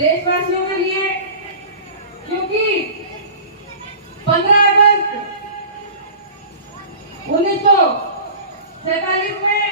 देशवासियों के लिए, क्योंकि 15 अगस्त 1947 में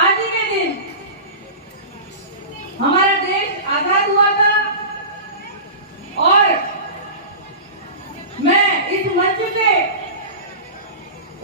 आज ही के दिन हमारा देश आजाद हुआ था। और मैं इस मंच से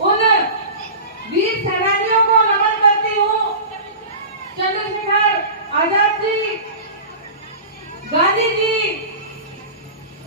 उन वीर सेनानियों को नमन करती हूँ, चंद्रशेखर आजाद जी, गांधी जी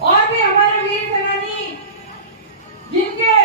और भी हमारे वीर सेनानी जिनके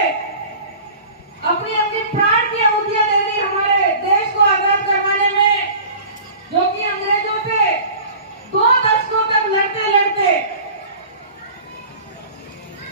अपनी अपनी प्राण की आहुतियां दे दी हमारे देश को आजाद करवाने में, जो कि अंग्रेजों से 2 दशकों तक लड़ते लड़ते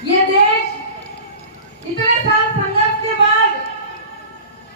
ये देश इतने साल संघर्ष के बाद,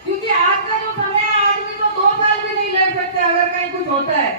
क्योंकि आज का जो समय है आदमी तो 2 साल भी नहीं लड़ सकते अगर कहीं कुछ होता है,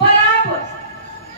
पर आप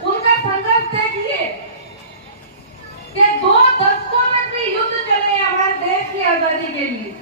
उनका संघर्ष देखिए कि 2 दशकों तक भी युद्ध चले हमारे देश की आजादी के लिए।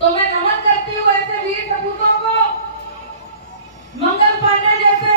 तो मैं नमन करती हूँ ऐसे वीर सपूतों को, मंगल पांडे जैसे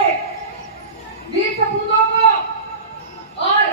वीर सपूतों को। और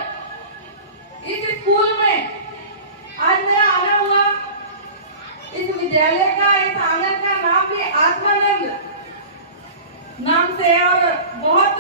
इस स्कूल में आज मेरा आना हुआ, इस विद्यालय का, इस आंगन का नाम भी आत्मानंद नाम से है। और बहुत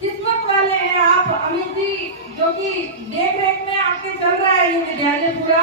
किस्मत वाले हैं आप अमित जी, जो कि देख रेख में आपके चल रहा है ये विद्यालय पूरा।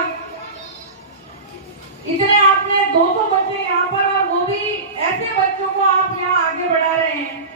इतने आपने 200 बच्चे यहाँ पर, और वो भी ऐसे बच्चों को आप यहाँ आगे बढ़ा रहे हैं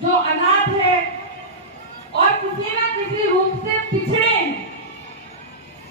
जो अनाथ है और किसी न किसी रूप से पिछड़े हैं।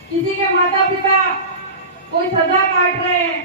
किसी के माता पिता कोई सजा काट रहे हैं।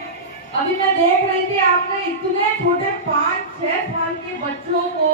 अभी मैं देख रही थी आपने इतने छोटे 5-6 साल के बच्चों को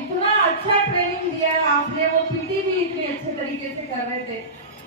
इतना अच्छा ट्रेनिंग दिया आपने, वो पीटी भी इतने अच्छे तरीके से कर रहे थे।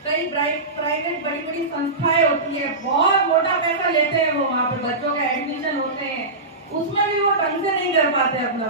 कई प्राइवेट बड़ी बड़ी संस्थाएं होती है, बहुत मोटा पैसा लेते हैं वो, वहाँ पे बच्चों के एडमिशन होते हैं, उसमें भी वो ढंग से नहीं कर पाते अपना।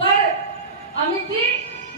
पर अमित जी,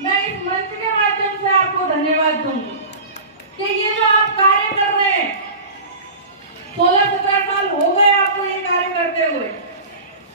मैं इस मंच के माध्यम से आपको धन्यवाद दूंगी कि ये जो आप कार्य कर रहे हैं, 16-17 साल हो गए आपको ये कार्य करते हुए।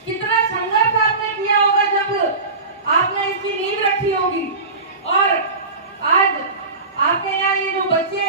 कितना संघर्ष आपने किया होगा जब आपने इसकी नींव रखी होगी। और आज आपके यहाँ ये जो बच्चे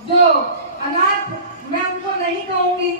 जो अनाथ, मैं उनको नहीं कहूंगी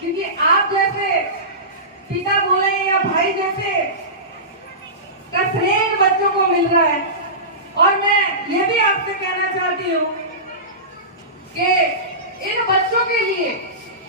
क्योंकि आप जैसे पिता बोले या भाई जैसे का श्रेय बच्चों को मिल रहा है। और मैं ये भी आपसे कहना चाहती हूँ कि इन बच्चों के लिए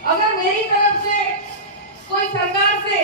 अगर मेरी तरफ से कोई सरकार से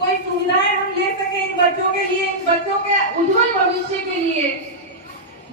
कोई सुविधाएं हम ले सके इन बच्चों के लिए, इन बच्चों के उज्जवल भविष्य के लिए,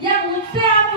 या मुझसे आप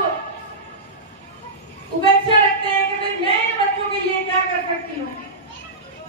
उपेक्षा रखते हैं कि मैं इन बच्चों के लिए क्या कर सकती हूँ,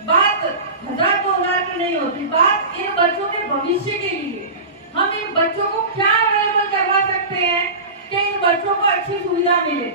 बात 1000-2000 की नहीं होती, बात इन बच्चों के भविष्य के लिए हम इन बच्चों को क्या अवेलेबल करवा सकते हैं कि इन बच्चों को अच्छी सुविधा मिले।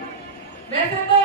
वैसे तो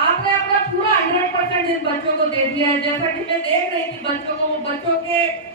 आपने अपना पूरा 100% इन बच्चों को दे दिया है। जैसा कि मैं देख रही थी बच्चों को, वो बच्चों के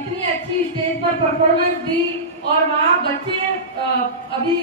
इतनी अच्छी स्टेज पर परफॉर्मेंस दी, और वहाँ बच्चे अभी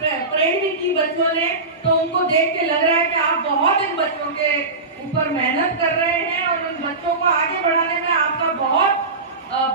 परेड भी की बच्चों ने, तो उनको देख के लग रहा है कि आप बहुत इन बच्चों के ऊपर मेहनत कर रहे हैं और उन बच्चों को आगे बढ़ाने में आपका बहुत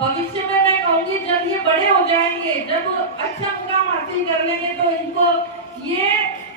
भविष्य में, मैं कहूँगी जब ये बड़े हो जाएंगे, जब अच्छा मुकाम हासिल कर लेंगे, तो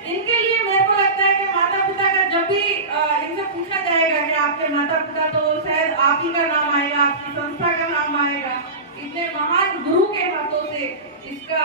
इनके लिए मेरे को लगता है कि माता पिता का जब भी इनसे पूछा जाएगा कि आपके माता पिता, तो शायद आप ही का नाम आएगा, आपकी संस्था का नाम आएगा। इतने महान गुरु के हाथों से इसका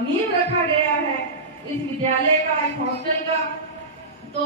नींव रखा गया है, इस विद्यालय का, इस हॉस्टल का। तो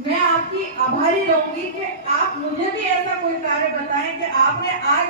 मैं आपकी आभारी रहूंगी कि आप मुझे भी ऐसा कोई कार्य बताएं कि आपने आज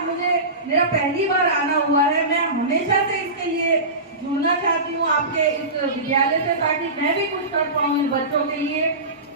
मेरा पहली बार आना हुआ है, मैं हमेशा से इसके लिए जुड़ना चाहती हूँ आपके इस विद्यालय से, ताकि मैं भी कुछ कर पाऊँ इन बच्चों के लिए।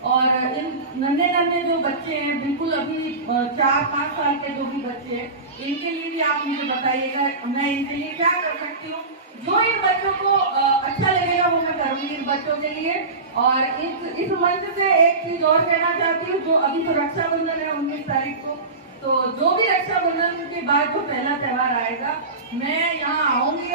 और इन नन्हे जो बच्चे हैं, बिल्कुल अभी 4-5 साल के जो भी बच्चे हैं, इनके लिए भी आप मुझे बताइएगा मैं इनके लिए क्या कर सकती हूँ। जो इन बच्चों को अच्छा लगेगा वो मैं करूँगी इन बच्चों के लिए। और इस मंच से एक चीज और कहना चाहती हूँ, जो अभी तो रक्षाबंधन है 19 तारीख को, तो जो भी रक्षाबंधन के बाद जो पहला त्योहार आएगा, मैं यहाँ आऊंगी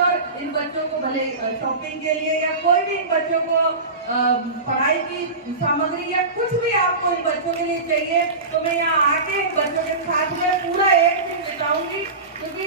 और इन बच्चों को भले शॉपिंग के लिए या कोई भी इन बच्चों को पढ़ाई की सामग्री या कुछ भी आपको इन बच्चों के लिए चाहिए, तो मैं यहाँ आके इन बच्चों के साथ में पूरा एक दिन बिताऊंगी, क्योंकि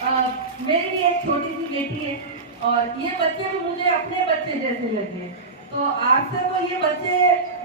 मेरी भी एक छोटी सी बेटी है और ये बच्चे भी मुझे अपने बच्चे जैसे लगे। तो आज से तो ये बच्चे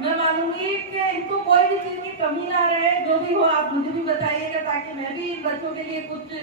मैं मानूंगी कि इनको कोई भी चीज की कमी ना रहे। जो भी हो आप मुझे भी बताइएगा ताकि मैं भी इन बच्चों के लिए कुछ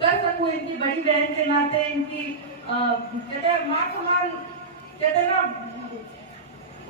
कर सकूं। इनकी बड़ी बहन के नाते इनकी कहते हैं माँ समान, कहते हैं ना,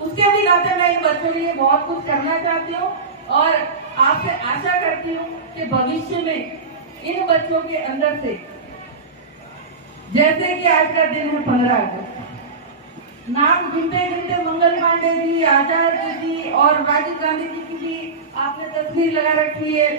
उसके भी नाते मैं इन बच्चों के लिए बहुत कुछ करना चाहती हूँ और आपसे आशा करती हूँ कि भविष्य में इन बच्चों के अंदर से, जैसे कि आज का दिन है 15 अगस्त, नाम गिनते गिनते मंगल पांडे जी, आजाद जी और राजीव गांधी जी की भी आपने तस्वीर लगा रखी है,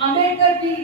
अम्बेडकर जी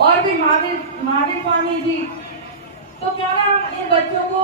और भी महावीर स्वामी जी। तो क्यों ना हम इन बच्चों को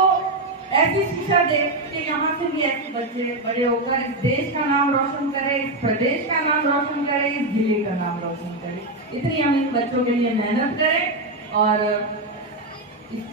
ऐसी शिक्षा दे कि यहाँ से भी ऐसे बच्चे बड़े होकर इस देश का नाम रोशन करें, इस प्रदेश का नाम रोशन करें, इस जिले का नाम रोशन करें। इतनी हम इन बच्चों के लिए मेहनत करें। और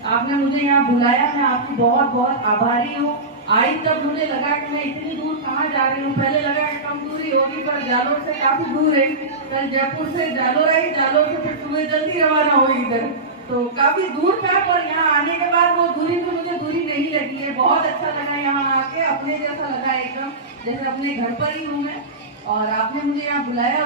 आपने मुझे यहाँ बुलाया, मैं आपकी बहुत बहुत आभारी हूँ। आई तब मुझे लगा कि मैं इतनी दूर कहाँ जा रही हूँ। पहले लगा कि कम दूरी होगी, पर जालोर से काफी दूर है। कल जयपुर से जालोर आई, जालोर से फिर सुबह जल्दी रवाना हुई इधर, तो काफी दूर था। पर यहाँ आने के बाद वो दूरी तो मुझे दूरी नहीं लगी है। बहुत अच्छा लगा यहाँ आके, अपने जैसा लगा एकदम, जैसे अपने घर पर ही हूँ मैं। और आपने मुझे यहाँ बुलाया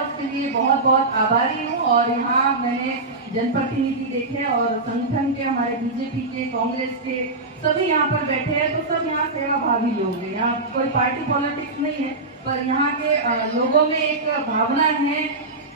उसके लिए बहुत बहुत आभारी हूँ। और यहाँ मैंने जनप्रतिनिधि देखे और संगठन के, हमारे बीजेपी के, कांग्रेस के सभी यहाँ पर बैठे हैं। तो सब यहाँ सेवाभावी लोग हैं। यहाँ कोई पार्टी पॉलिटिक्स नहीं है, पर यहाँ के लोगों में एक भावना है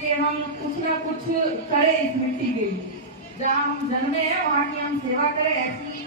कि हम कुछ ना कुछ करें इस मिट्टी के लिए। जहाँ हम जन्मे हैं वहाँ की हम सेवा करें, ऐसी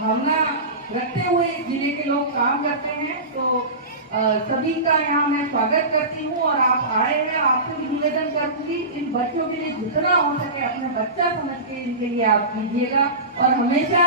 भावना रखते हुए इस जिले के लोग काम करते हैं। तो सभी का यहाँ मैं स्वागत करती हूँ। और आप आए हैं, आपसे भी निवेदन करूंगी इन बच्चों के लिए जितना हो सके अपने बच्चा समझ के इनके लिए आप कीजिएगा। और हमेशा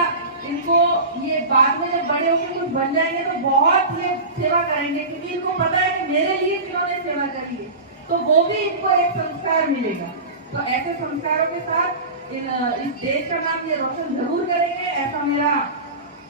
इनको ये बाद में जब बड़े होकर कुछ बन जाएंगे तो बहुत ये सेवा करेंगे, क्योंकि इनको पता है कि मेरे लिए जिन्होंने सेवा करी है तो वो भी इनको एक संस्कार मिलेगा। तो ऐसे संस्कारों के साथ इस देश का नाम ये रोशन जरूर करेंगे, ऐसा मेरा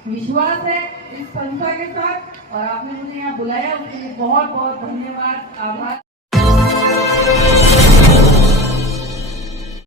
विश्वास है इस संस्था के साथ। और आपने मुझे यहाँ बुलाया उसके लिए बहुत बहुत धन्यवाद, आभार।